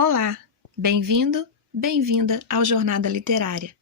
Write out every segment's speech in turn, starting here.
Olá, bem-vindo, bem-vinda ao Jornada Literária.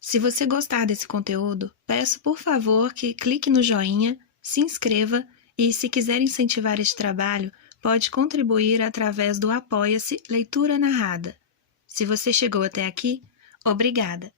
Se você gostar desse conteúdo, peço por favor que clique no joinha, se inscreva e, se quiser incentivar este trabalho, pode contribuir através do Apoia-se Leitura Narrada. Se você chegou até aqui, obrigada.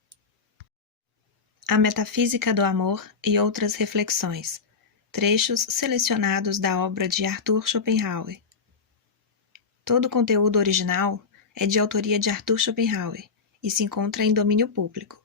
A Metafísica do Amor e Outras Reflexões. Trechos selecionados da obra de Arthur Schopenhauer. Todo o conteúdo original é de autoria de Arthur Schopenhauer e se encontra em domínio público.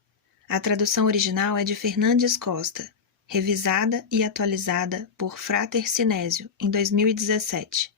A tradução original é de Fernandes Costa, revisada e atualizada por Frater Sinésio em 2017.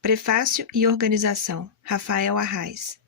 Prefácio e organização, Rafael Arraes,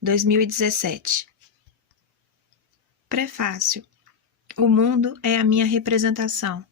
2017. Prefácio. O mundo é a minha representação.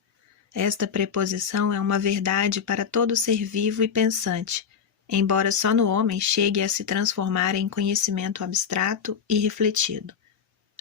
Esta preposição é uma verdade para todo ser vivo e pensante, embora só no homem chegue a se transformar em conhecimento abstrato e refletido.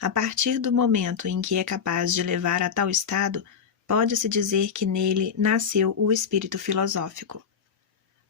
A partir do momento em que é capaz de levar a tal estado, pode-se dizer que nele nasceu o espírito filosófico.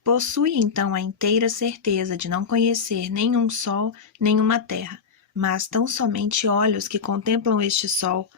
Possui então a inteira certeza de não conhecer nenhum sol, nenhuma terra, mas tão somente olhos que contemplam este sol,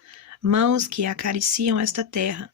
mãos que acariciam esta terra.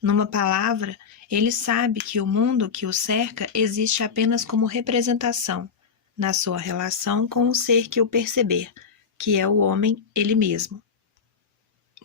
Numa palavra, ele sabe que o mundo que o cerca existe apenas como representação, na sua relação com o ser que o perceber, que é o homem ele mesmo.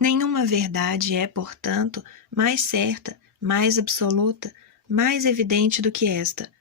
Nenhuma verdade é, portanto, mais certa, mais absoluta, mais evidente do que esta.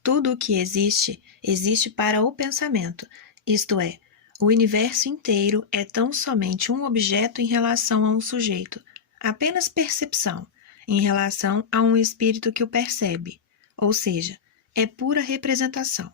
Tudo o que existe, existe para o pensamento, isto é, o universo inteiro é tão somente um objeto em relação a um sujeito, apenas percepção, em relação a um espírito que o percebe, ou seja, é pura representação.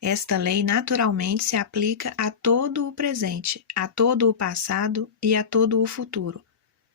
Esta lei naturalmente se aplica a todo o presente, a todo o passado e a todo o futuro,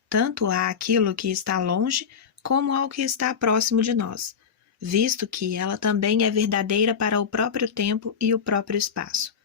tanto àquilo que está longe como ao que está próximo de nós, visto que ela também é verdadeira para o próprio tempo e o próprio espaço,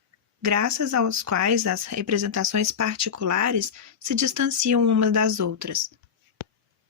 graças aos quais as representações particulares se distanciam umas das outras.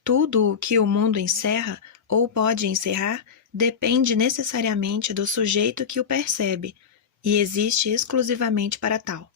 Tudo o que o mundo encerra ou pode encerrar depende necessariamente do sujeito que o percebe e existe exclusivamente para tal.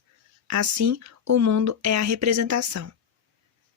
Assim, o mundo é a representação.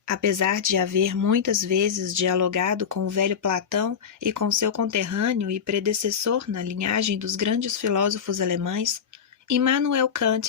Apesar de haver muitas vezes dialogado com o velho Platão e com seu conterrâneo e predecessor na linhagem dos grandes filósofos alemães, Immanuel Kant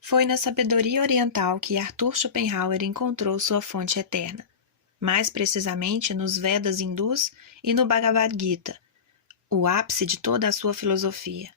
foi na sabedoria oriental que Arthur Schopenhauer encontrou sua fonte eterna. Mais precisamente nos Vedas hindus e no Bhagavad Gita, o ápice de toda a sua filosofia.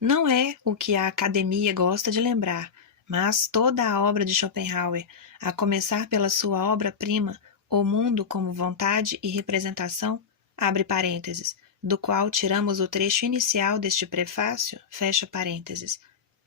Não é o que a academia gosta de lembrar, mas toda a obra de Schopenhauer, a começar pela sua obra-prima, O Mundo como Vontade e Representação, abre parênteses, do qual tiramos o trecho inicial deste prefácio, fecha parênteses,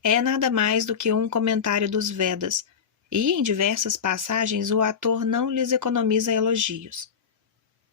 é nada mais do que um comentário dos Vedas, e em diversas passagens o autor não lhes economiza elogios.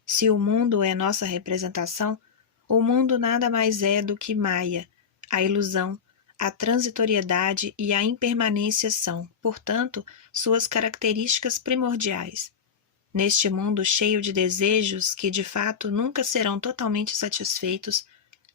Se o mundo é nossa representação, o mundo nada mais é do que Maya, a ilusão, a transitoriedade e a impermanência são, portanto, suas características primordiais. Neste mundo cheio de desejos que, de fato, nunca serão totalmente satisfeitos,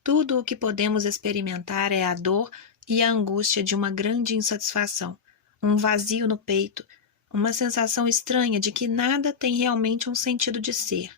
tudo o que podemos experimentar é a dor e a angústia de uma grande insatisfação, um vazio no peito, uma sensação estranha de que nada tem realmente um sentido de ser.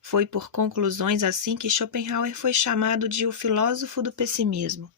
Foi por conclusões assim que Schopenhauer foi chamado de o filósofo do pessimismo.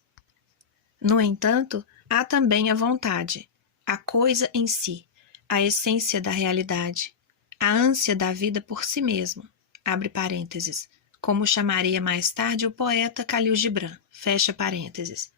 No entanto, há também a vontade, a coisa em si, a essência da realidade, a ânsia da vida por si mesmo, abre parênteses, como chamaria mais tarde o poeta Khalil Gibran, fecha parênteses.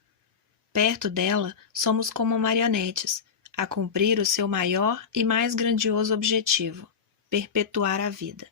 Perto dela, somos como marionetes, a cumprir o seu maior e mais grandioso objetivo, perpetuar a vida.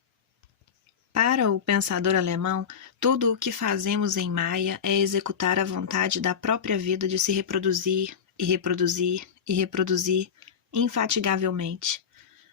Para o pensador alemão, tudo o que fazemos em Maya é executar a vontade da própria vida de se reproduzir, e reproduzir, e reproduzir, infatigavelmente.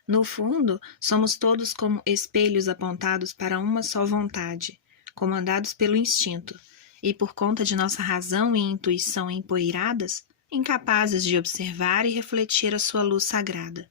No fundo, somos todos como espelhos apontados para uma só vontade, comandados pelo instinto, e por conta de nossa razão e intuição empoeiradas, incapazes de observar e refletir a sua luz sagrada.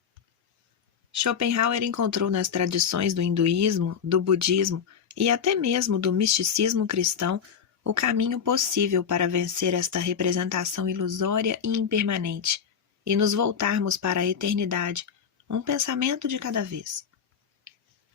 Schopenhauer encontrou nas tradições do hinduísmo, do budismo e até mesmo do misticismo cristão o caminho possível para vencer esta representação ilusória e impermanente e nos voltarmos para a eternidade, um pensamento de cada vez.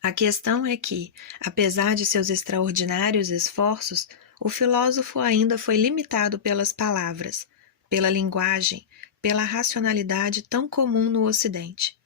A questão é que, apesar de seus extraordinários esforços, o filósofo ainda foi limitado pelas palavras, pela linguagem, pela racionalidade tão comum no Ocidente.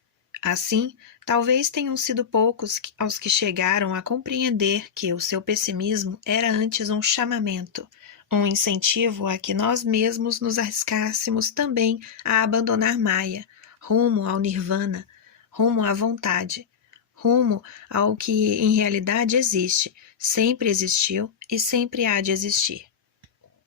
Assim, talvez tenham sido poucos aos que chegaram a compreender que o seu pessimismo era antes um chamamento, um incentivo a que nós mesmos nos arriscássemos também a abandonar Maya, rumo ao Nirvana, rumo à vontade, rumo ao que em realidade existe, sempre existiu e sempre há de existir.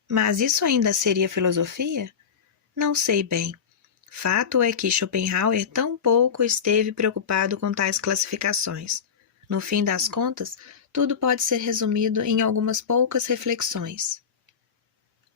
Mas isso ainda seria filosofia? Não sei bem. Fato é que Schopenhauer tão pouco esteve preocupado com tais classificações. No fim das contas, tudo pode ser resumido em algumas poucas reflexões.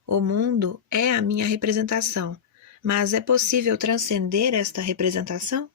O mundo é a minha representação, mas é possível transcender esta representação?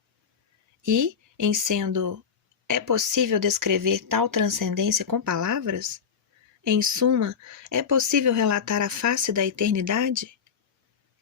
E, em sendo, é possível descrever tal transcendência com palavras? Em suma, é possível relatar a face da eternidade?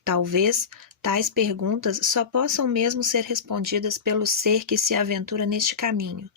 Talvez tais perguntas só possam mesmo ser respondidas pelo ser que se aventura neste caminho,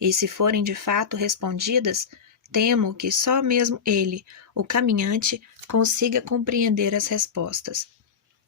e se forem de fato respondidas, temo que só mesmo ele, o caminhante, consiga compreender as respostas.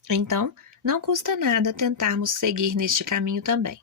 Então, não custa nada tentarmos seguir neste caminho também.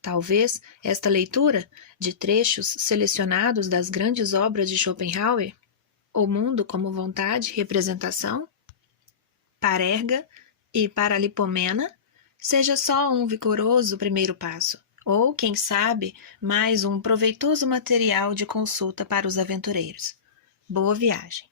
Talvez esta leitura de trechos selecionados das grandes obras de Schopenhauer, O Mundo como Vontade, Representação, Parerga e Paralipomena, seja só um vigoroso primeiro passo, ou, quem sabe, mais um proveitoso material de consulta para os aventureiros. Boa viagem!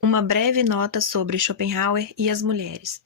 Uma breve nota sobre Schopenhauer e as mulheres.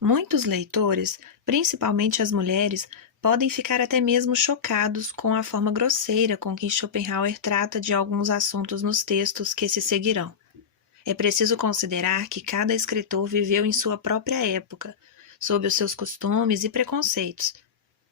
Muitos leitores, principalmente as mulheres, podem ficar até mesmo chocados com a forma grosseira com que Schopenhauer trata de alguns assuntos nos textos que se seguirão. É preciso considerar que cada escritor viveu em sua própria época, sob os seus costumes e preconceitos.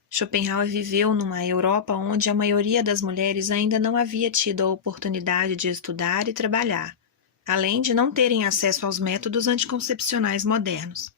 Schopenhauer viveu numa Europa onde a maioria das mulheres ainda não havia tido a oportunidade de estudar e trabalhar, além de não terem acesso aos métodos anticoncepcionais modernos.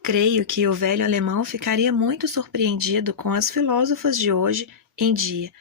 Creio que o velho alemão ficaria muito surpreendido com as filósofas de hoje em dia.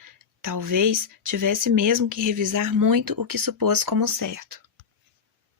Talvez tivesse mesmo que revisar muito o que supôs como certo.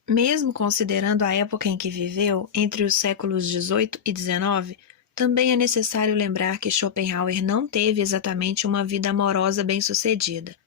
Mesmo considerando a época em que viveu, entre os séculos XVIII e XIX, também é necessário lembrar que Schopenhauer não teve exatamente uma vida amorosa bem-sucedida.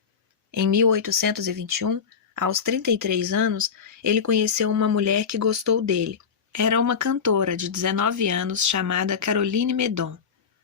Em 1821, aos 33 anos, ele conheceu uma mulher que gostou dele. Era uma cantora de 19 anos chamada Caroline Medon,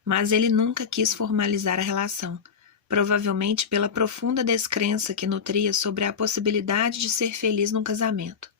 mas ele nunca quis formalizar a relação, provavelmente pela profunda descrença que nutria sobre a possibilidade de ser feliz num casamento.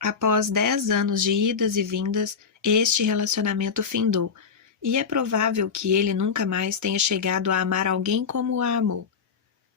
Após 10 anos de idas e vindas, este relacionamento findou, e é provável que ele nunca mais tenha chegado a amar alguém como a amou.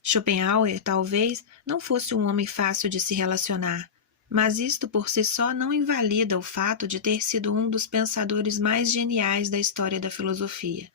Schopenhauer, talvez, não fosse um homem fácil de se relacionar, mas isto por si só não invalida o fato de ter sido um dos pensadores mais geniais da história da filosofia.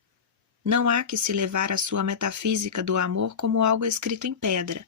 Não há que se levar a sua metafísica do amor como algo escrito em pedra,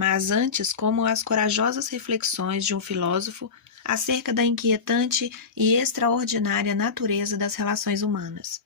mas antes como as corajosas reflexões de um filósofo acerca da inquietante e extraordinária natureza das relações humanas.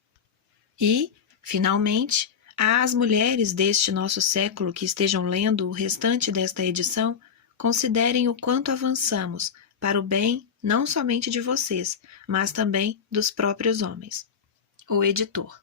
E, finalmente, às mulheres deste nosso século que estejam lendo o restante desta edição, considerem o quanto avançamos para o bem não somente de vocês, mas também dos próprios homens. O editor.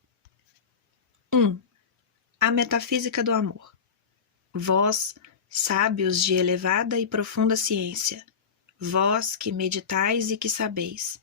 1. A metafísica do amor. Vós, sábios de elevada e profunda ciência, vós que meditais e que sabeis,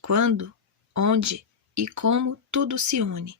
quando, onde e como tudo se une.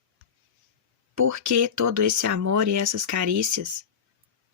Por que todo esse amor e essas carícias?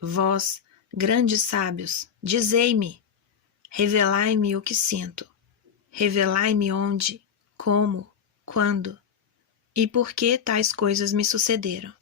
Vós, grandes sábios, dizei-me, revelai-me o que sinto, revelai-me onde, como, quando, e por que tais coisas me sucederam.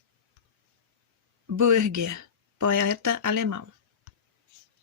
Bürger, poeta alemão.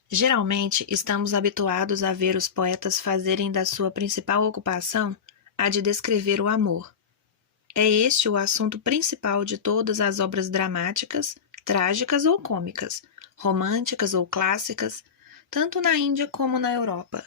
Geralmente, estamos habituados a ver os poetas fazerem da sua principal ocupação a de descrever o amor. É este o assunto principal de todas as obras dramáticas, trágicas ou cômicas, românticas ou clássicas, tanto na Índia como na Europa.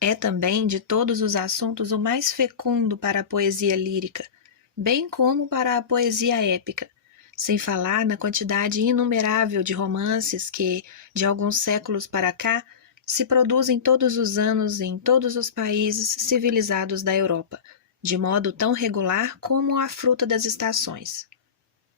É também de todos os assuntos o mais fecundo para a poesia lírica, bem como para a poesia épica, sem falar na quantidade inumerável de romances que, de alguns séculos para cá, se produzem todos os anos em todos os países civilizados da Europa, de modo tão regular como a fruta das estações.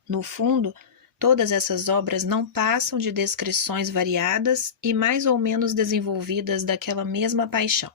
No fundo, todas essas obras não passam de descrições variadas e mais ou menos desenvolvidas daquela mesma paixão.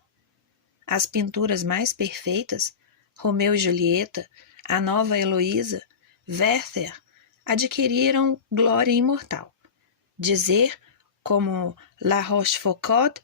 As pinturas mais perfeitas, Romeu e Julieta, a nova Heloísa, Werther, adquiriram glória imortal. Dizer, como La Rochefoucauld,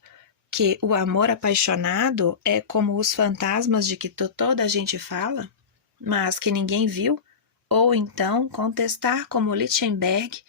que o amor apaixonado é como os fantasmas de que toda a gente fala, mas que ninguém viu, ou então contestar como Lichtenberg,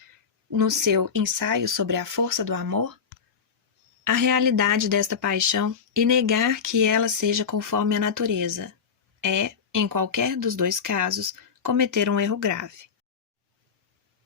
no seu ensaio sobre a força do amor, a realidade desta paixão e negar que ela seja conforme a natureza, é, em qualquer dos dois casos, cometer um erro grave.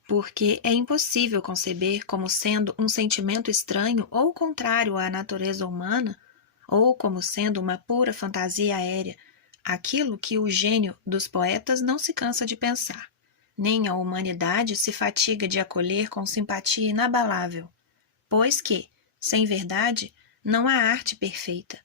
Porque é impossível conceber como sendo um sentimento estranho ou contrário à natureza humana, ou como sendo uma pura fantasia aérea, aquilo que o gênio dos poetas não se cansa de pensar, nem a humanidade se fatiga de acolher com simpatia inabalável, pois que, sem verdade, não há arte perfeita.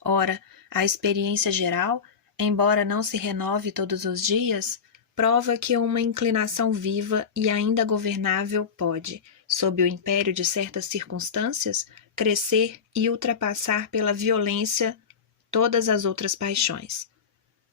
Ora, a experiência geral, embora não se renove todos os dias, prova que uma inclinação viva e ainda governável pode, sob o império de certas circunstâncias, crescer e ultrapassar pela violência todas as outras paixões.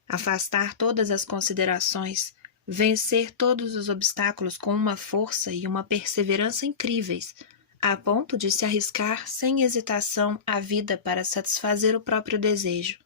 Afastar todas as considerações, vencer todos os obstáculos com uma força e uma perseverança incríveis, a ponto de se arriscar sem hesitação a vida para satisfazer o próprio desejo,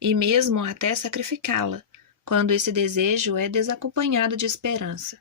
e mesmo até sacrificá-la, quando esse desejo é desacompanhado de esperança.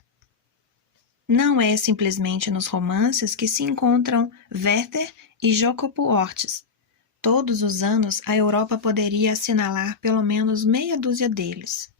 Não é simplesmente nos romances que se encontram Werther e Jacopo Ortis. Todos os anos a Europa poderia assinalar pelo menos meia dúzia deles.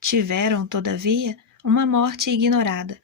Tiveram, todavia, uma morte ignorada.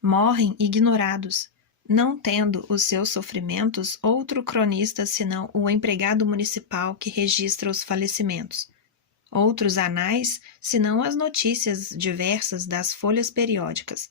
Morrem ignorados, não tendo os seus sofrimentos outro cronista senão o empregado municipal que registra os falecimentos. Outros anais, senão as notícias diversas das folhas periódicas.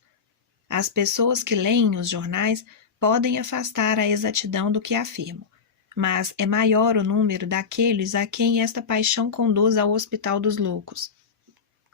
As pessoas que leem os jornais podem afastar a exatidão do que afirmo, mas é maior o número daqueles a quem esta paixão conduz ao hospital dos loucos.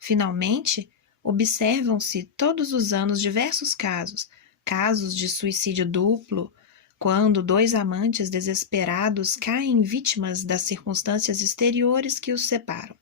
Finalmente, observam-se todos os anos diversos casos de suicídio duplo, quando dois amantes desesperados caem vítimas das circunstâncias exteriores que os separam.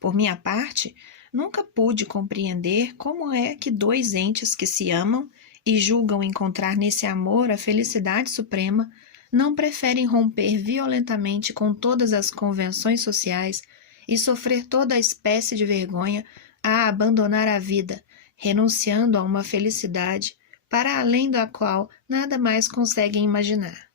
Por minha parte, nunca pude compreender como é que dois entes que se amam e julgam encontrar nesse amor a felicidade suprema não preferem romper violentamente com todas as convenções sociais e sofrer toda a espécie de vergonha a abandonar a vida, renunciando a uma felicidade para além da qual nada mais conseguem imaginar.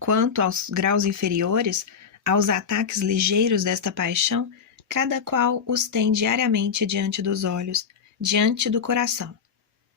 Quanto aos graus inferiores, aos ataques ligeiros desta paixão, cada qual os tem diariamente diante dos olhos, diante do coração.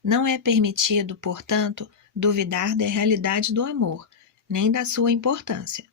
Não é permitido, portanto, duvidar da realidade do amor, nem da sua importância,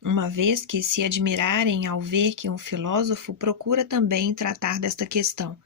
uma vez que se admirarem ao ver que um filósofo procura também tratar desta questão,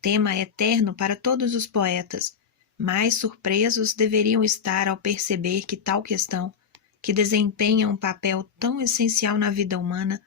tema eterno para todos os poetas. Mais surpresos deveriam estar ao perceber que tal questão, que desempenha um papel tão essencial na vida humana,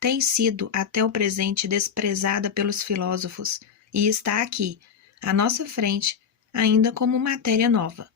tem sido até o presente desprezada pelos filósofos e está aqui, à nossa frente, ainda como matéria nova.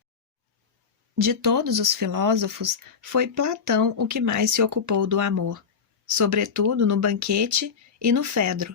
De todos os filósofos, foi Platão o que mais se ocupou do amor, sobretudo no Banquete e no Fedro.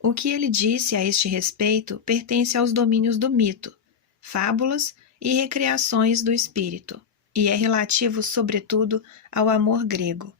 O que ele disse a este respeito pertence aos domínios do mito, fábulas e recriações do espírito, e é relativo, sobretudo, ao amor grego.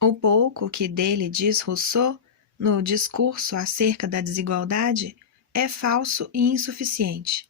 O pouco que dele diz Rousseau, no discurso acerca da desigualdade, é falso e insuficiente.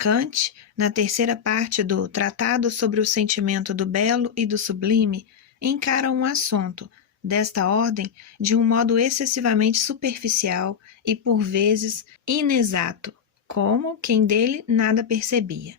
Kant, na terceira parte do Tratado sobre o Sentimento do Belo e do Sublime, encara um assunto, desta ordem, de um modo excessivamente superficial e, por vezes, inexato, como quem dele nada percebia.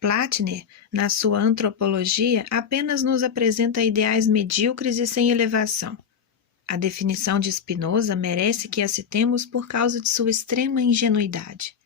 Platner, na sua antropologia, apenas nos apresenta ideais medíocres e sem elevação. A definição de Spinoza merece que a citemos por causa de sua extrema ingenuidade.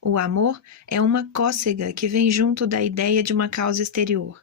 O amor é uma cócega que vem junto da ideia de uma causa exterior.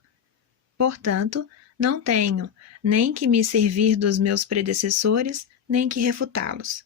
Portanto, não tenho nem que me servir dos meus predecessores, nem que refutá-los.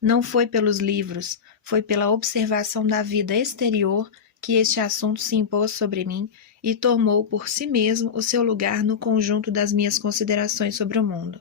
Não foi pelos livros, foi pela observação da vida exterior que este assunto se impôs sobre mim e tomou por si mesmo o seu lugar no conjunto das minhas considerações sobre o mundo.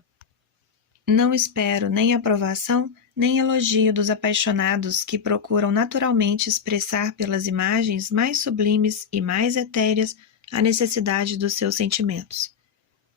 Não espero nem aprovação, nem elogio dos apaixonados que procuram naturalmente expressar pelas imagens mais sublimes e mais etéreas a necessidade dos seus sentimentos.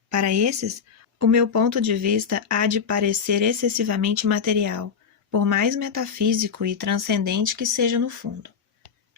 Para esses, o meu ponto de vista há de parecer excessivamente material, por mais metafísico e transcendente que seja no fundo.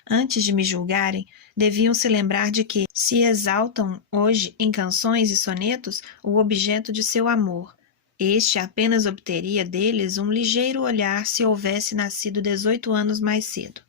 Antes de me julgarem, deviam se lembrar de que se exaltam hoje em canções e sonetos o objeto de seu amor. Este apenas obteria deles um ligeiro olhar se houvesse nascido 18 anos mais cedo.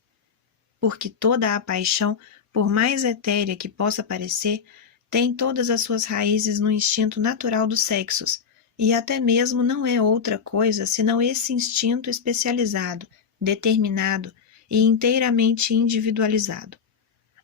Porque toda a paixão, por mais etérea que possa parecer, tem todas as suas raízes no instinto natural dos sexos, e até mesmo não é outra coisa senão esse instinto especializado, determinado e inteiramente individualizado.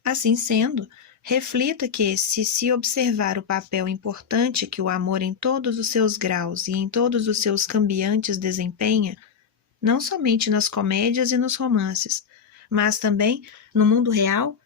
Assim sendo, reflita que, se observar o papel importante que o amor em todos os seus graus e em todos os seus cambiantes desempenha, não somente nas comédias e nos romances, mas também no mundo real,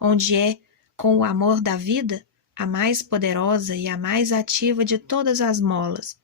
onde é, com o amor da vida, a mais poderosa e a mais ativa de todas as molas.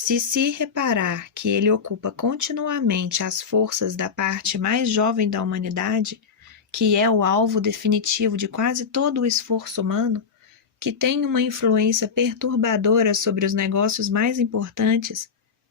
Se reparar que ele ocupa continuamente as forças da parte mais jovem da humanidade, que é o alvo definitivo de quase todo o esforço humano, que tem uma influência perturbadora sobre os negócios mais importantes,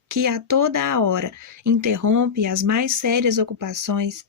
que a toda a hora interrompe as mais sérias ocupações,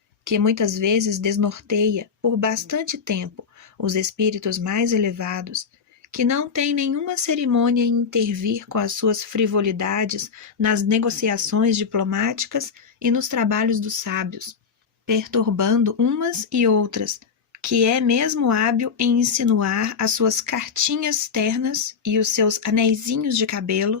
que muitas vezes desnorteia por bastante tempo os espíritos mais elevados, que não tem nenhuma cerimônia em intervir com as suas frivolidades nas negociações diplomáticas e nos trabalhos dos sábios, perturbando umas e outras, que é mesmo hábil em insinuar as suas cartinhas ternas e os seus anéisinhos de cabelo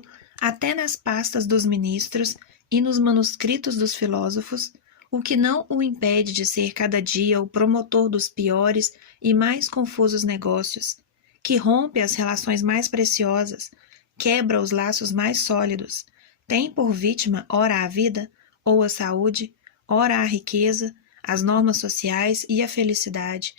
até nas pastas dos ministros e nos manuscritos dos filósofos, o que não o impede de ser cada dia o promotor dos piores e mais confusos negócios, que rompe as relações mais preciosas, quebra os laços mais sólidos, tem por vítima ora a vida, ou a saúde, ora a riqueza, as normas sociais e a felicidade,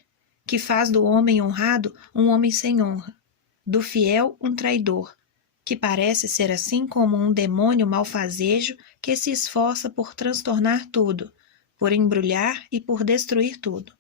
que faz do homem honrado um homem sem honra, do fiel um traidor, que parece ser assim como um demônio malfazejo que se esforça por transtornar tudo, por embrulhar e por destruir tudo.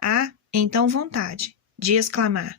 Há, então, vontade de exclamar: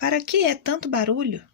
para que é tanto barulho?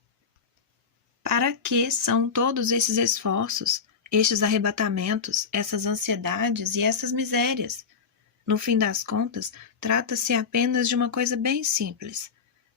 Para que são todos esses esforços, estes arrebatamentos, essas ansiedades e essas misérias? No fim das contas, trata-se apenas de uma coisa bem simples.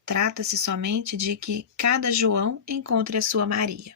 Trata-se somente de que cada João encontre a sua Maria.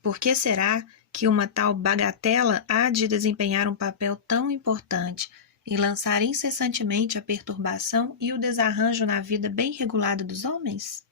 Por que será que uma tal bagatela há de desempenhar um papel tão importante e lançar incessantemente a perturbação e o desarranjo na vida bem regulada dos homens?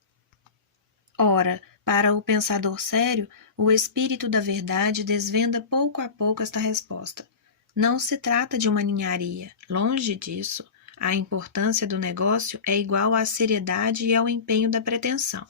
Ora, para o pensador sério, o espírito da verdade desvenda pouco a pouco esta resposta. Não se trata de uma ninharia, longe disso. A importância do negócio é igual à seriedade e ao empenho da pretensão.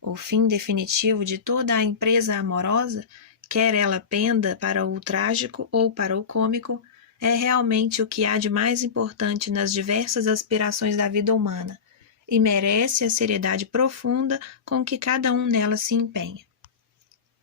O fim definitivo de toda a empresa amorosa, quer ela penda para o trágico ou para o cômico, é realmente o que há de mais importante nas diversas aspirações da vida humana, e merece a seriedade profunda com que cada um nela se empenha.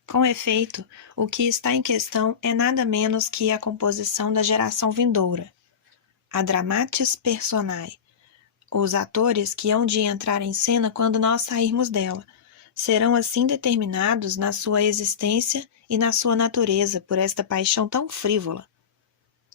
Com efeito, o que está em questão é nada menos que a composição da geração vindoura, a dramatis personae. Os atores que hão de entrar em cena quando nós sairmos dela serão assim determinados na sua existência e na sua natureza por esta paixão tão frívola.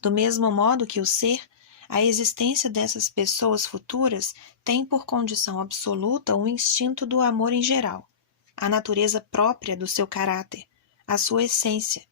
Do mesmo modo que o ser, a existência dessas pessoas futuras tem por condição absoluta o instinto do amor em geral, a natureza própria do seu caráter, a sua essência.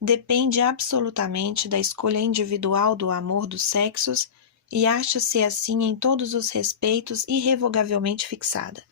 Depende absolutamente da escolha individual do amor dos sexos e acha-se assim em todos os respeitos irrevogavelmente fixada.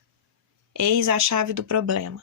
Eis a chave do problema.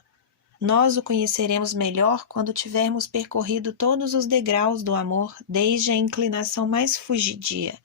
Nós o conheceremos melhor quando tivermos percorrido todos os degraus do amor, desde a inclinação mais fugidia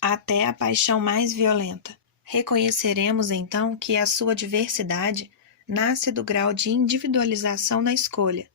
até a paixão mais violenta. Reconheceremos então que a sua diversidade nasce do grau de individualização na escolha.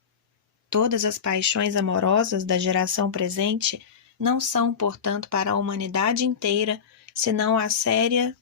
Todas as paixões amorosas da geração presente não são, portanto, para a humanidade inteira, senão a séria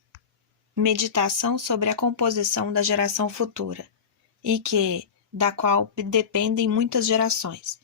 meditação sobre a composição da geração futura, e da qual dependem muitas gerações.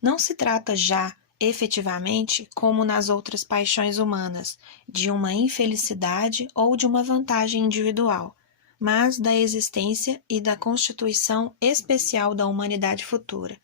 Não se trata já, efetivamente, como nas outras paixões humanas, de uma infelicidade ou de uma vantagem individual, mas da existência e da constituição especial da humanidade futura.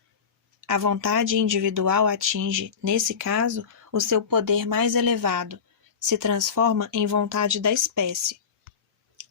A vontade individual atinge, nesse caso, o seu poder mais elevado, se transforma em vontade da espécie.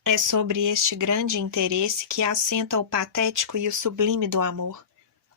É sobre este grande interesse que assenta o patético e o sublime do amor.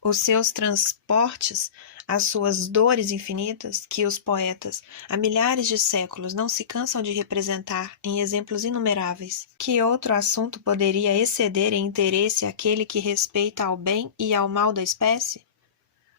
Os seus transportes, as suas dores infinitas, que os poetas, há milhares de séculos, não se cansam de representar em exemplos inumeráveis. Que outro assunto poderia exceder em interesse aquele que respeita ao bem e ao mal da espécie?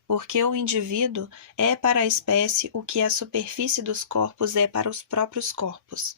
Porque o indivíduo é para a espécie o que a superfície dos corpos é para os próprios corpos.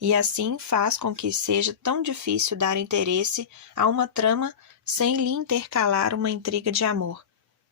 E assim faz com que seja tão difícil dar interesse a uma trama sem lhe intercalar uma intriga de amor,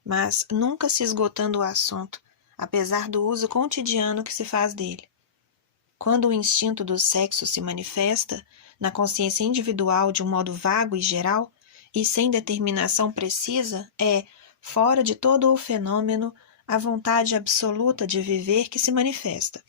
mas nunca se esgotando o assunto, apesar do uso cotidiano que se faz dele. Quando o instinto do sexo se manifesta, na consciência individual de um modo vago e geral, e sem determinação precisa, é, fora de todo o fenômeno, a vontade absoluta de viver que se manifesta.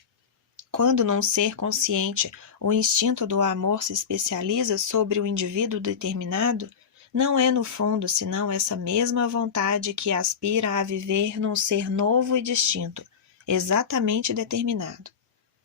Quando num ser consciente o instinto do amor se especializa sobre o indivíduo determinado, não é no fundo senão essa mesma vontade que aspira a viver num ser novo e distinto, exatamente determinado.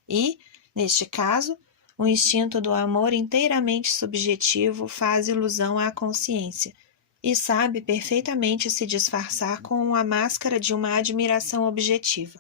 E, neste caso, o instinto do amor inteiramente subjetivo faz ilusão à consciência e sabe perfeitamente se disfarçar com a máscara de uma admiração objetiva.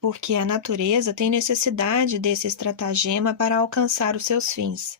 Porque a natureza tem necessidade desse estratagema para alcançar os seus fins.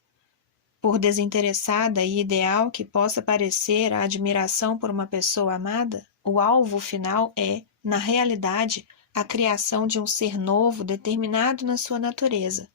Por desinteressada e ideal que possa parecer a admiração por uma pessoa amada, o alvo final é, na realidade, a criação de um ser novo determinado na sua natureza,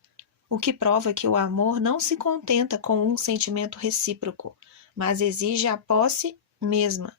o que prova que o amor não se contenta com um sentimento recíproco, mas exige a posse mesma,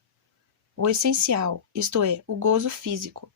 o essencial, isto é, o gozo físico.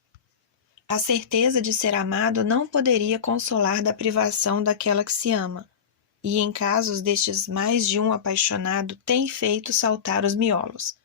A certeza de ser amado não poderia consolar da privação daquela que se ama, e em casos destes mais de um apaixonado tem feito saltar os miolos.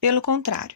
Pelo contrário,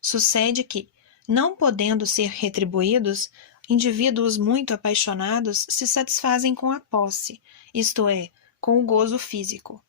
sucede que, não podendo ser retribuídos, indivíduos muito apaixonados se satisfazem com a posse, isto é, com o gozo físico.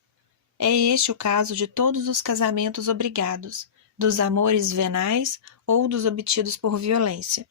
É este o caso de todos os casamentos obrigados, dos amores venais ou dos obtidos por violência.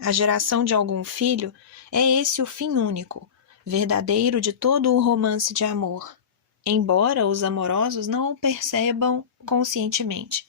A geração de algum filho é esse o fim único, verdadeiro de todo o romance de amor, embora os amorosos não o percebam conscientemente.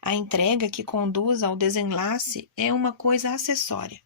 A entrega que conduz ao desenlace é uma coisa acessória.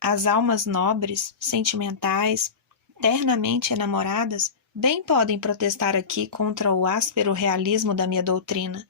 As almas nobres, sentimentais, ternamente enamoradas, bem podem protestar aqui contra o áspero realismo da minha doutrina.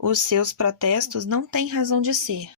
Os seus protestos não têm razão de ser.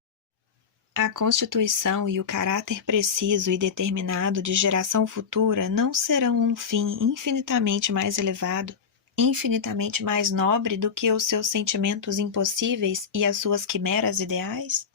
A constituição e o caráter preciso e determinado de geração futura não serão um fim infinitamente mais elevado, infinitamente mais nobre do que os seus sentimentos impossíveis e as suas quimeras ideais?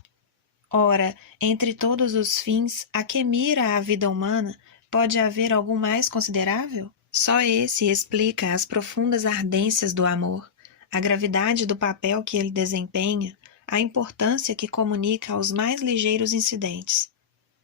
Ora, entre todos os fins a que mira a vida humana, pode haver algum mais considerável? Só esse explica as profundas ardências do amor, a gravidade do papel que ele desempenha, a importância que comunica aos mais ligeiros incidentes.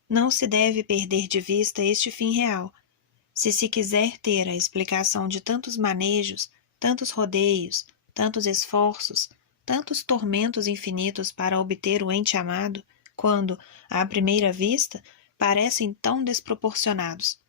Não se deve perder de vista este fim real. Se quiser ter a explicação de tantos manejos, tantos rodeios, tantos esforços, tantos tormentos infinitos para obter o ente amado, quando, à primeira vista, parecem tão desproporcionados.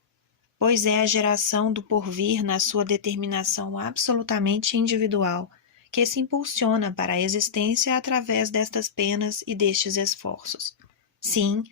Pois é a geração do porvir na sua determinação absolutamente individual, que se impulsiona para a existência através destas penas e destes esforços. Sim,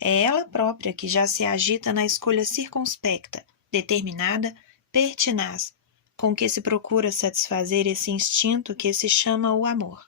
É ela própria que já se agita na escolha circunspecta, determinada, pertinaz, com que se procura satisfazer esse instinto que se chama o amor.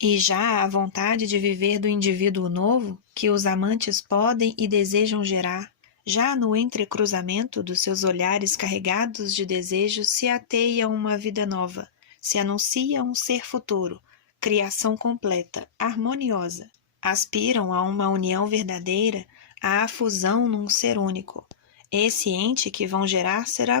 E já a vontade de viver do indivíduo novo, que os amantes podem e desejam gerar, já no entrecruzamento dos seus olhares carregados de desejos se ateia uma vida nova, se anuncia um ser futuro, criação completa, harmoniosa. Aspiram a uma união verdadeira, à fusão num ser único. Esse ente que vão gerar será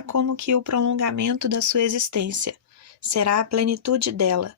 como que o prolongamento da sua existência, será a plenitude dela.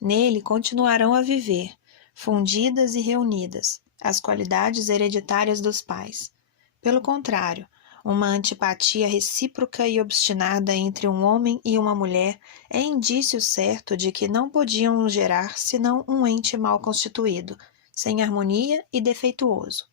Nele continuarão a viver, fundidas e reunidas, as qualidades hereditárias dos pais. Pelo contrário, uma antipatia recíproca e obstinada entre um homem e uma mulher é indício certo de que não podiam gerar senão um ente mal constituído, sem harmonia e defeituoso.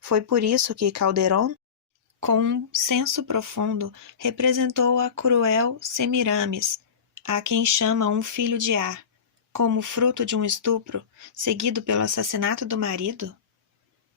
Foi por isso que Calderon, com um senso profundo, representou a cruel Semiramis, a quem chama um filho de Ar, como fruto de um estupro, seguido pelo assassinato do marido.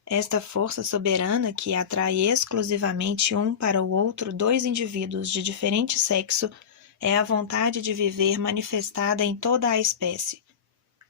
Esta força soberana que atrai exclusivamente um para o outro dois indivíduos de diferente sexo é a vontade de viver manifestada em toda a espécie.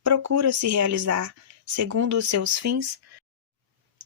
Procura se realizar, segundo os seus fins,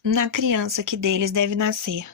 na criança que deles deve nascer.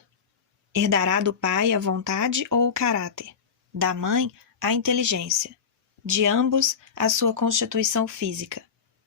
Herdará do pai a vontade ou o caráter, da mãe a inteligência, de ambos a sua constituição física,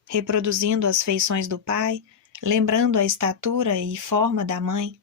reproduzindo as feições do pai, lembrando a estatura e forma da mãe.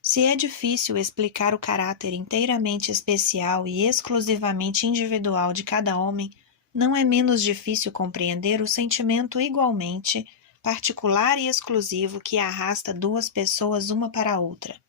Se é difícil explicar o caráter inteiramente especial e exclusivamente individual de cada homem, não é menos difícil compreender o sentimento igualmente particular e exclusivo que arrasta duas pessoas uma para a outra.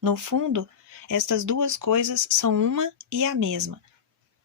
No fundo, estas duas coisas são uma e a mesma.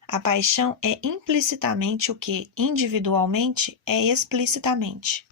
A paixão é implicitamente o que, individualmente, é explicitamente.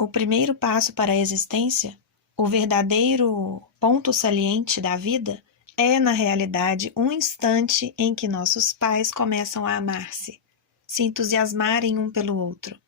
O primeiro passo para a existência, o verdadeiro ponto saliente da vida, é, na realidade, um instante em que nossos pais começam a amar-se, se entusiasmarem um pelo outro.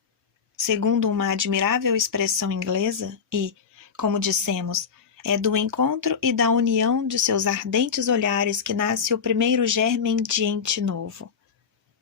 Segundo uma admirável expressão inglesa, e, como dissemos, é do encontro e da união de seus ardentes olhares que nasce o primeiro gérmen de ente novo.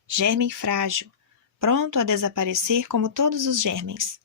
Gérmen frágil, pronto a desaparecer como todos os gérmens.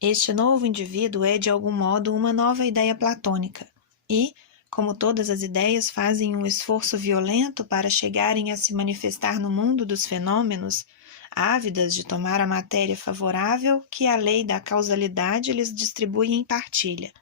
Este novo indivíduo é, de algum modo, uma nova ideia platônica, e, como todas as ideias fazem um esforço violento para chegarem a se manifestar no mundo dos fenômenos, ávidas de tomar a matéria favorável que a lei da causalidade lhes distribui em partilha.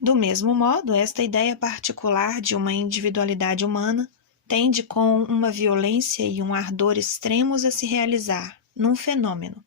Do mesmo modo, esta ideia particular de uma individualidade humana tende com uma violência e um ardor extremos a se realizar num fenômeno.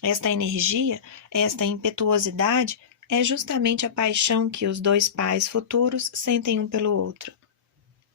Esta energia, esta impetuosidade, é justamente a paixão que os dois pais futuros sentem um pelo outro.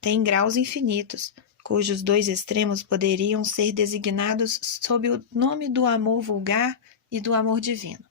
Tem graus infinitos, cujos dois extremos poderiam ser designados sob o nome do amor vulgar e do amor divino.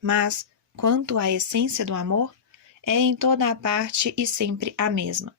Mas, quanto à essência do amor, é em toda a parte e sempre a mesma.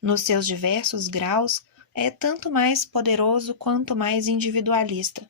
Nos seus diversos graus, é tanto mais poderoso quanto mais individualista.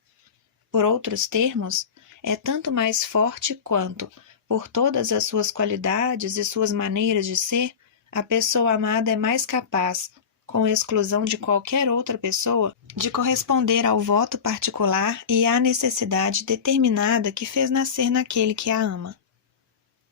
Por outros termos, é tanto mais forte quanto, por todas as suas qualidades e suas maneiras de ser, a pessoa amada é mais capaz, com exclusão de qualquer outra pessoa, de corresponder ao voto particular e à necessidade determinada que fez nascer naquele que a ama.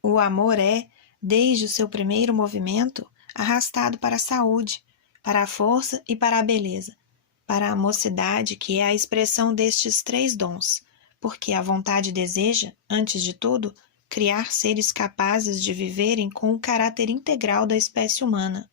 O amor é, desde o seu primeiro movimento, arrastado para a saúde, para a força e para a beleza, para a mocidade, que é a expressão destes três dons, porque a vontade deseja, antes de tudo, criar seres capazes de viverem com o caráter integral da espécie humana.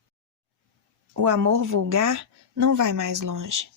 O amor vulgar não vai mais longe.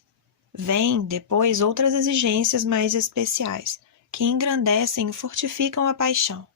Vêm, depois, outras exigências mais especiais, que engrandecem e fortificam a paixão.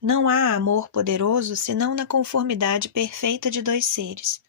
Não há amor poderoso senão na conformidade perfeita de dois seres.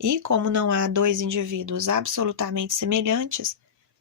E, como não há dois indivíduos absolutamente semelhantes,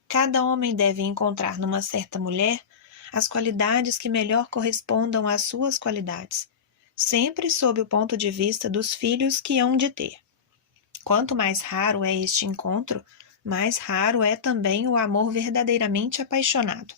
cada homem deve encontrar numa certa mulher as qualidades que melhor correspondam às suas qualidades, sempre sob o ponto de vista dos filhos que hão de ter. Quanto mais raro é este encontro, mais raro é também o amor verdadeiramente apaixonado.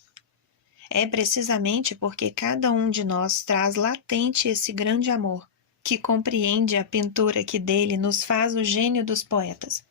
É precisamente porque cada um de nós traz latente esse grande amor, que compreende a pintura que dele nos faz o gênio dos poetas.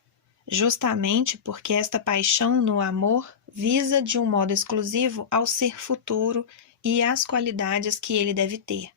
Justamente porque esta paixão no amor visa de um modo exclusivo ao ser futuro e às qualidades que ele deve ter.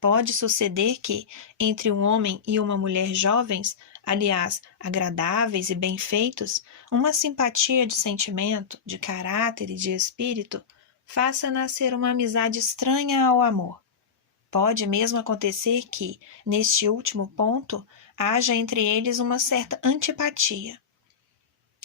Pode suceder que, entre um homem e uma mulher jovens, aliás, agradáveis e bem-feitos, uma simpatia de sentimento, de caráter e de espírito faça nascer uma amizade estranha ao amor. Pode mesmo acontecer que, neste último ponto, haja entre eles uma certa antipatia.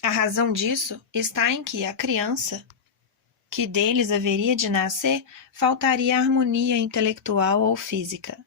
A razão disso está em que a criança, que deles haveria de nascer, faltaria harmonia intelectual ou física.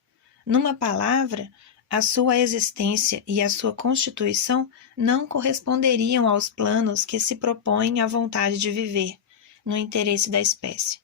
Numa palavra, a sua existência e a sua constituição não corresponderiam aos planos que se propõem à vontade de viver, no interesse da espécie.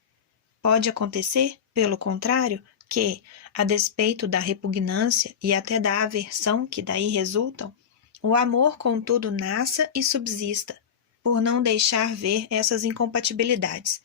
Pode acontecer, pelo contrário, que, a despeito da repugnância e até da aversão que daí resultam, o amor, contudo, nasça e subsista, por não deixar ver essas incompatibilidades.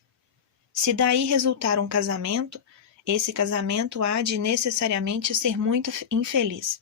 Se daí resultar um casamento, esse casamento há de necessariamente ser muito infeliz.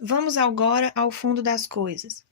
Vamos agora ao fundo das coisas.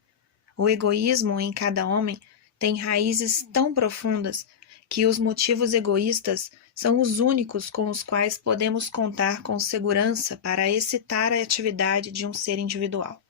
O egoísmo em cada homem tem raízes tão profundas que os motivos egoístas são os únicos com os quais podemos contar com segurança para excitar a atividade de um ser individual.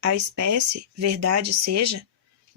A espécie, verdade seja,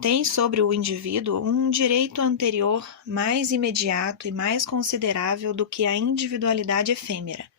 tem sobre o indivíduo um direito anterior mais imediato e mais considerável do que a individualidade efêmera.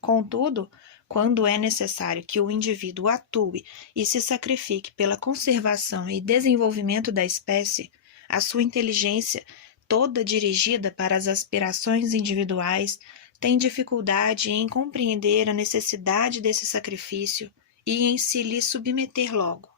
Contudo, quando é necessário que o indivíduo atue e se sacrifique pela conservação e desenvolvimento da espécie, a sua inteligência, toda dirigida para as aspirações individuais, tem dificuldade em compreender a necessidade desse sacrifício e em se lhe submeter logo.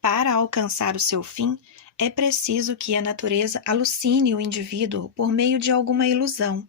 Para alcançar o seu fim, é preciso que a natureza alucine o indivíduo por meio de alguma ilusão,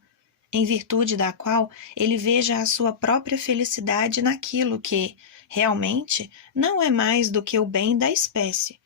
em virtude da qual ele veja a sua própria felicidade naquilo que, realmente, não é mais do que o bem da espécie.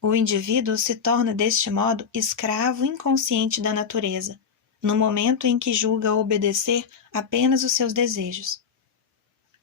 O indivíduo se torna, deste modo, escravo inconsciente da natureza, no momento em que julga obedecer apenas os seus desejos.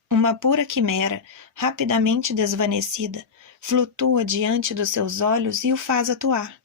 Uma pura quimera, rapidamente desvanecida, flutua diante dos seus olhos e o faz atuar.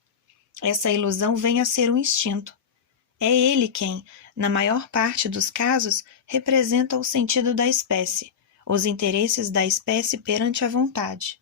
Essa ilusão vem a ser um instinto. É ele quem, na maior parte dos casos, representa o sentido da espécie, os interesses da espécie perante a vontade.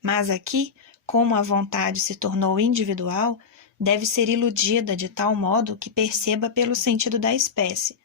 Mas aqui, como a vontade se tornou individual, deve ser iludida de tal modo que perceba pelo sentido da espécie.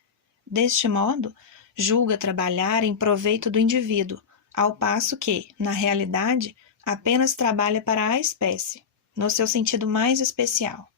Deste modo, julga trabalhar em proveito do indivíduo, ao passo que, na realidade, apenas trabalha para a espécie, no seu sentido mais especial.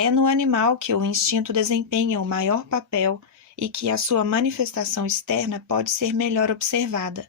É no animal que o instinto desempenha o maior papel e que a sua manifestação externa pode ser melhor observada.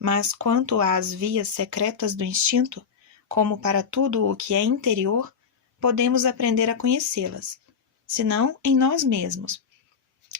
Mas quanto às vias secretas do instinto, como para tudo o que é interior, podemos aprender a conhecê-las, senão em nós mesmos.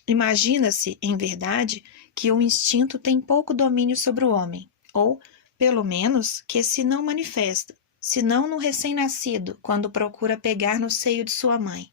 Imagina-se, em verdade, que o instinto tem pouco domínio sobre o homem, ou, pelo menos, que se não manifesta, senão no recém-nascido, quando procura pegar no seio de sua mãe.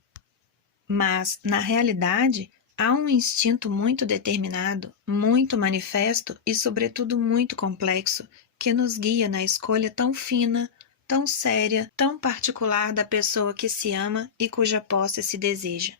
Mas, na realidade, há um instinto muito determinado, muito manifesto e, sobretudo, muito complexo, que nos guia na escolha tão fina, tão séria, tão particular da pessoa que se ama e cuja posse se deseja.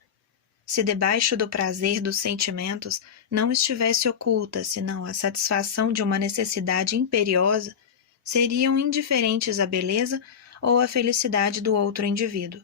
Se debaixo do prazer dos sentimentos não estivesse oculta senão a satisfação de uma necessidade imperiosa, seriam indiferentes a beleza ou a felicidade do outro indivíduo.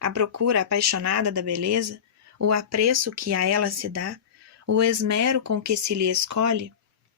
A procura apaixonada da beleza, o apreço que a ela se dá, o esmero com que se lhe escolhe,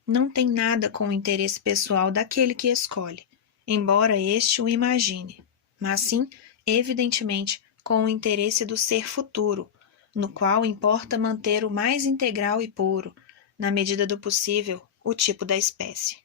não tem nada com o interesse pessoal daquele que escolhe, embora este o imagine, mas sim, evidentemente, com o interesse do ser futuro, no qual importa manter o mais integral e puro, na medida do possível, o tipo da espécie.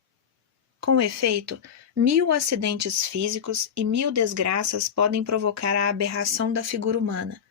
Com efeito, 1000 acidentes físicos e 1000 desgraças podem provocar a aberração da figura humana.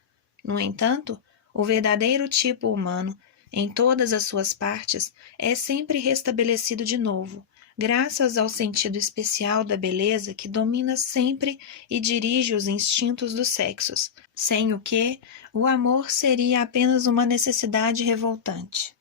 No entanto, o verdadeiro tipo humano, em todas as suas partes, é sempre restabelecido de novo, graças ao sentido especial da beleza que domina sempre e dirige os instintos dos sexos, sem o que o amor seria apenas uma necessidade revoltante.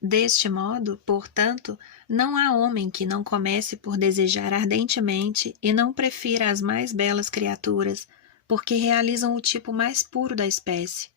Deste modo, portanto, não há homem que não comece por desejar ardentemente e não prefira as mais belas criaturas, porque realizam o tipo mais puro da espécie.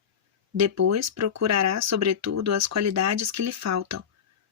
Depois procurará, sobretudo, as qualidades que lhe faltam,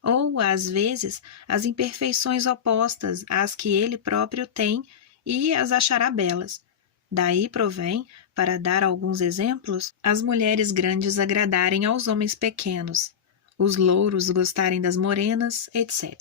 ou, às vezes, as imperfeições opostas às que ele próprio tem e as achará belas. Daí provém, para dar alguns exemplos, as mulheres grandes agradarem aos homens pequenos, os louros gostarem das morenas, etc.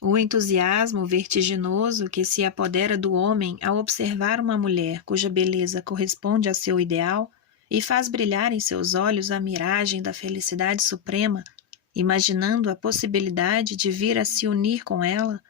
O entusiasmo vertiginoso que se apodera do homem ao observar uma mulher cuja beleza corresponde a seu ideal e faz brilhar em seus olhos a miragem da felicidade suprema, imaginando a possibilidade de vir a se unir com ela,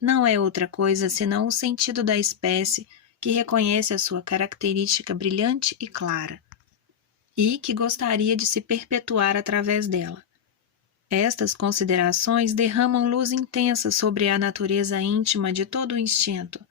não é outra coisa senão o sentido da espécie que reconhece a sua característica brilhante e clara, e que gostaria de se perpetuar através dela. Estas considerações derramam luz intensa sobre a natureza íntima de todo o instinto.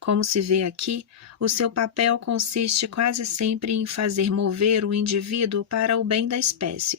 Como se vê aqui, o seu papel consiste quase sempre em fazer mover o indivíduo para o bem da espécie,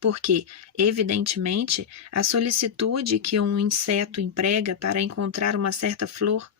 porque, evidentemente, a solicitude que um inseto emprega para encontrar uma certa flor,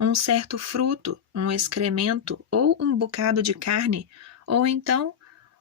um certo fruto, um excremento ou um bocado de carne, ou então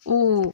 o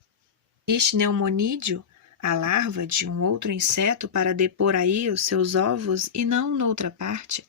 ichneumonidio, a larva de um outro inseto para depor aí os seus ovos e não noutra parte,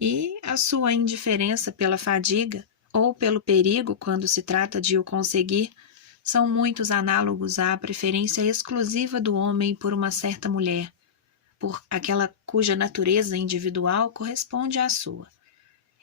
e a sua indiferença pela fadiga ou pelo perigo quando se trata de o conseguir, são muitos análogos à preferência exclusiva do homem por uma certa mulher, por aquela cuja natureza individual corresponde à sua.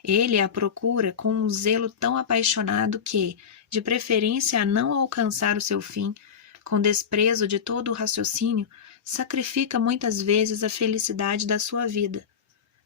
Ele a procura com um zelo tão apaixonado que, de preferência a não alcançar o seu fim, com desprezo de todo o raciocínio, sacrifica muitas vezes a felicidade da sua vida.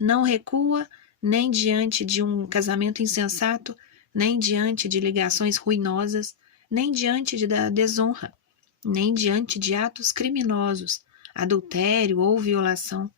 Não recua nem diante de um casamento insensato, nem diante de ligações ruinosas, nem diante da desonra, nem diante de atos criminosos, adultério ou violação,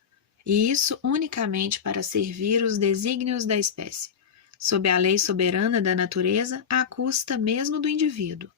e isso unicamente para servir os desígnios da espécie, sob a lei soberana da natureza, à custa mesmo do indivíduo.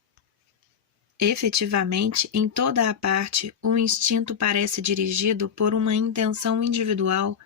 Efetivamente, em toda a parte, o instinto parece dirigido por uma intenção individual,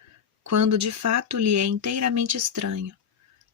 quando de fato lhe é inteiramente estranho.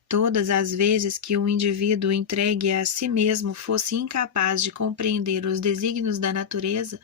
Todas as vezes que o indivíduo entregue a si mesmo fosse incapaz de compreender os desígnios da natureza,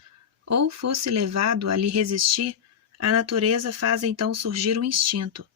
ou fosse levado a lhe resistir, a natureza faz então surgir o instinto.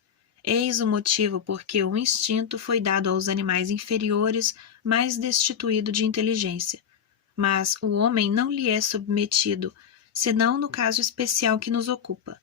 Eis o motivo por que o instinto foi dado aos animais inferiores, mais destituído de inteligência. Mas o homem não lhe é submetido, senão no caso especial que nos ocupa.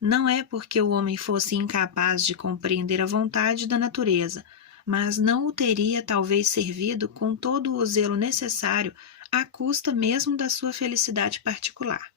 Não é porque o homem fosse incapaz de compreender a vontade da natureza, mas não o teria talvez servido com todo o zelo necessário à custa mesmo da sua felicidade particular.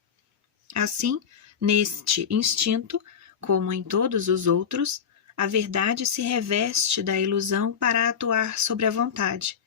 Assim, neste instinto, como em todos os outros, a verdade se reveste da ilusão para atuar sobre a vontade.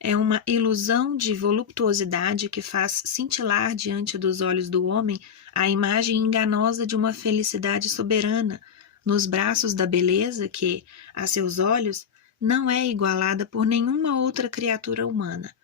É uma ilusão de voluptuosidade que faz cintilar diante dos olhos do homem a imagem enganosa de uma felicidade soberana, nos braços da beleza que, a seus olhos, não é igualada por nenhuma outra criatura humana.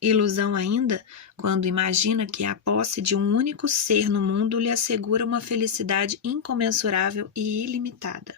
Ilusão ainda quando imagina que a posse de um único ser no mundo lhe assegura uma felicidade incomensurável e ilimitada.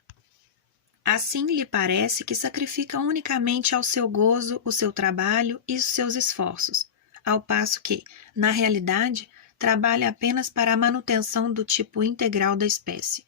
Assim lhe parece que sacrifica unicamente ao seu gozo o seu trabalho e os seus esforços, ao passo que, na realidade, trabalha apenas para a manutenção do tipo integral da espécie,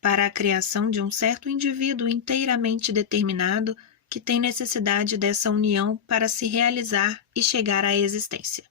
para a criação de um certo indivíduo inteiramente determinado que tem necessidade dessa união para se realizar e chegar à existência.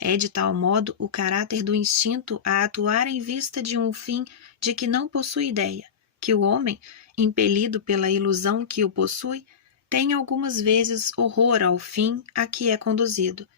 É de tal modo o caráter do instinto a atuar em vista de um fim de que não possui ideia, que o homem, impelido pela ilusão que o possui, tem algumas vezes horror ao fim a que é conduzido,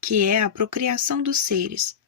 que é a procriação dos seres.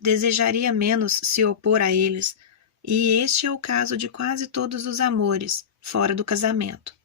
Desejaria menos se opor a eles, e este é o caso de quase todos os amores, fora do casamento.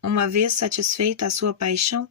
Uma vez satisfeita a sua paixão,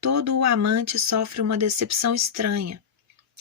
todo o amante sofre uma decepção estranha.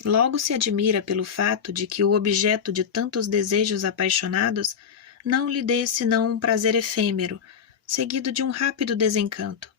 Logo se admira pelo fato de que o objeto de tantos desejos apaixonados não lhe dê senão um prazer efêmero, seguido de um rápido desencanto.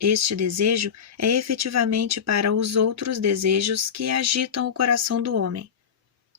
Este desejo é efetivamente para os outros desejos que agitam o coração do homem.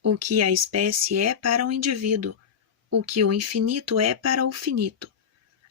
O que a espécie é para o indivíduo, o que o infinito é para o finito.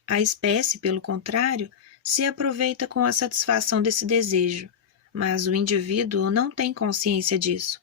A espécie, pelo contrário, se aproveita com a satisfação desse desejo, mas o indivíduo não tem consciência disso.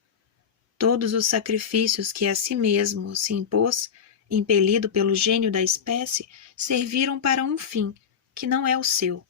Todos os sacrifícios que a si mesmo se impôs, impelido pelo gênio da espécie, serviram para um fim, que não é o seu.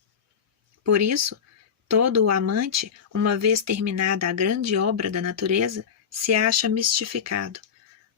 Por isso, todo o amante, uma vez terminada a grande obra da natureza, se acha mistificado,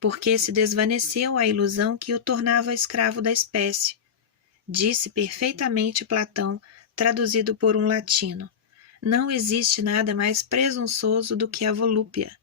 porque se desvaneceu a ilusão que o tornava escravo da espécie. Disse perfeitamente Platão, traduzido por um latino: não existe nada mais presunçoso do que a volúpia.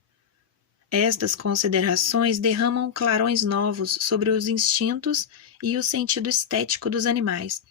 Estas considerações derramam clarões novos sobre os instintos e o sentido estético dos animais.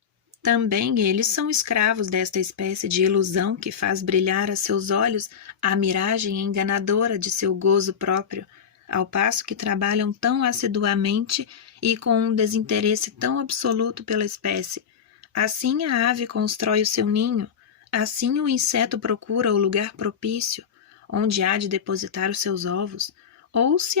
Também eles são escravos desta espécie de ilusão que faz brilhar a seus olhos a miragem enganadora de seu gozo próprio, ao passo que trabalham tão assiduamente e com um desinteresse tão absoluto pela espécie. Assim a ave constrói o seu ninho, assim o inseto procura o lugar propício, onde há de depositar os seus ovos, ou se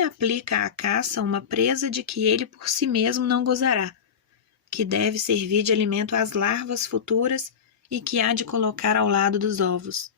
aplica à caça uma presa de que ele por si mesmo não gozará, que deve servir de alimento às larvas futuras e que há de colocar ao lado dos ovos.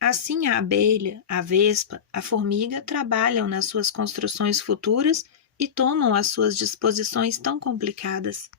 Assim a abelha, a vespa, a formiga trabalham nas suas construções futuras e tomam as suas disposições tão complicadas.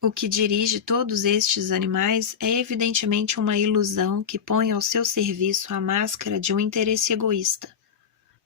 O que dirige todos estes animais é evidentemente uma ilusão que põe ao seu serviço a máscara de um interesse egoísta.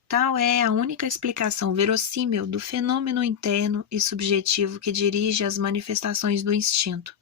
Tal é a única explicação verossímil do fenômeno interno e subjetivo que dirige as manifestações do instinto.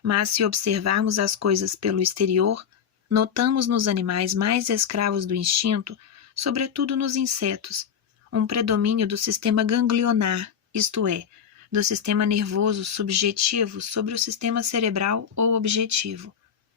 Mas se observarmos as coisas pelo exterior, notamos nos animais mais escravos do instinto, sobretudo nos insetos, um predomínio do sistema ganglionar, isto é, do sistema nervoso subjetivo sobre o sistema cerebral ou objetivo,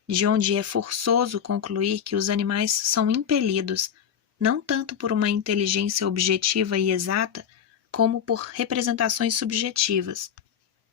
de onde é forçoso concluir que os animais são impelidos, não tanto por uma inteligência objetiva e exata, como por representações subjetivas,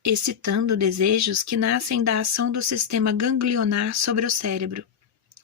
excitando desejos que nascem da ação do sistema ganglionar sobre o cérebro,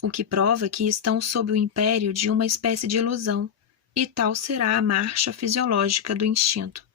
o que prova que estão sob o império de uma espécie de ilusão, e tal será a marcha fisiológica do instinto.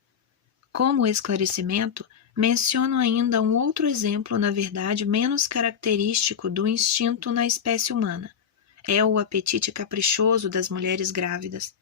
Como esclarecimento, menciono ainda um outro exemplo, na verdade, menos característico do instinto na espécie humana. É o apetite caprichoso das mulheres grávidas.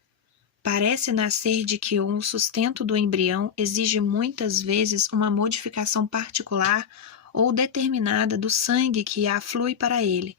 Parece nascer de que o sustento do embrião exige muitas vezes uma modificação particular ou determinada do sangue que aflui para ele.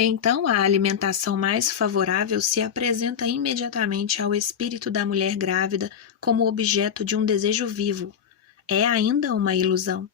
Então a alimentação mais favorável se apresenta imediatamente ao espírito da mulher grávida como objeto de um desejo vivo. É ainda uma ilusão.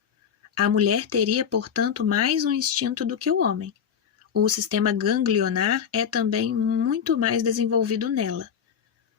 A mulher teria, portanto, mais um instinto do que o homem. O sistema ganglionar é também muito mais desenvolvido nela.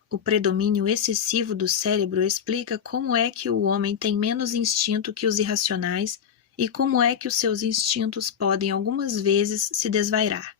O predomínio excessivo do cérebro explica como é que o homem tem menos instinto que os irracionais e como é que os seus instintos podem algumas vezes se desvairar.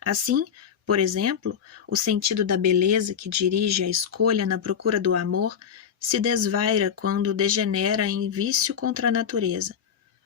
Assim, por exemplo, o sentido da beleza que dirige a escolha na procura do amor se desvaira quando degenera em vício contra a natureza.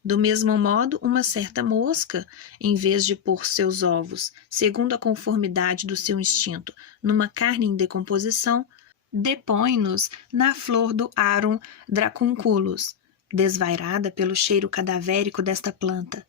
Do mesmo modo, uma certa mosca, em vez de pôr seus ovos, segundo a conformidade do seu instinto, numa carne em decomposição, depõe-nos na flor do Arum dracunculus, desvairada pelo cheiro cadavérico desta planta.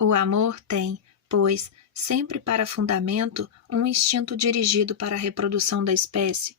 O amor tem, pois, sempre para fundamento um instinto dirigido para a reprodução da espécie.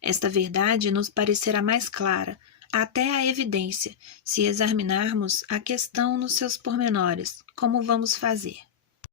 Esta verdade nos parecerá mais clara, até a evidência, se examinarmos a questão nos seus pormenores, como vamos fazer.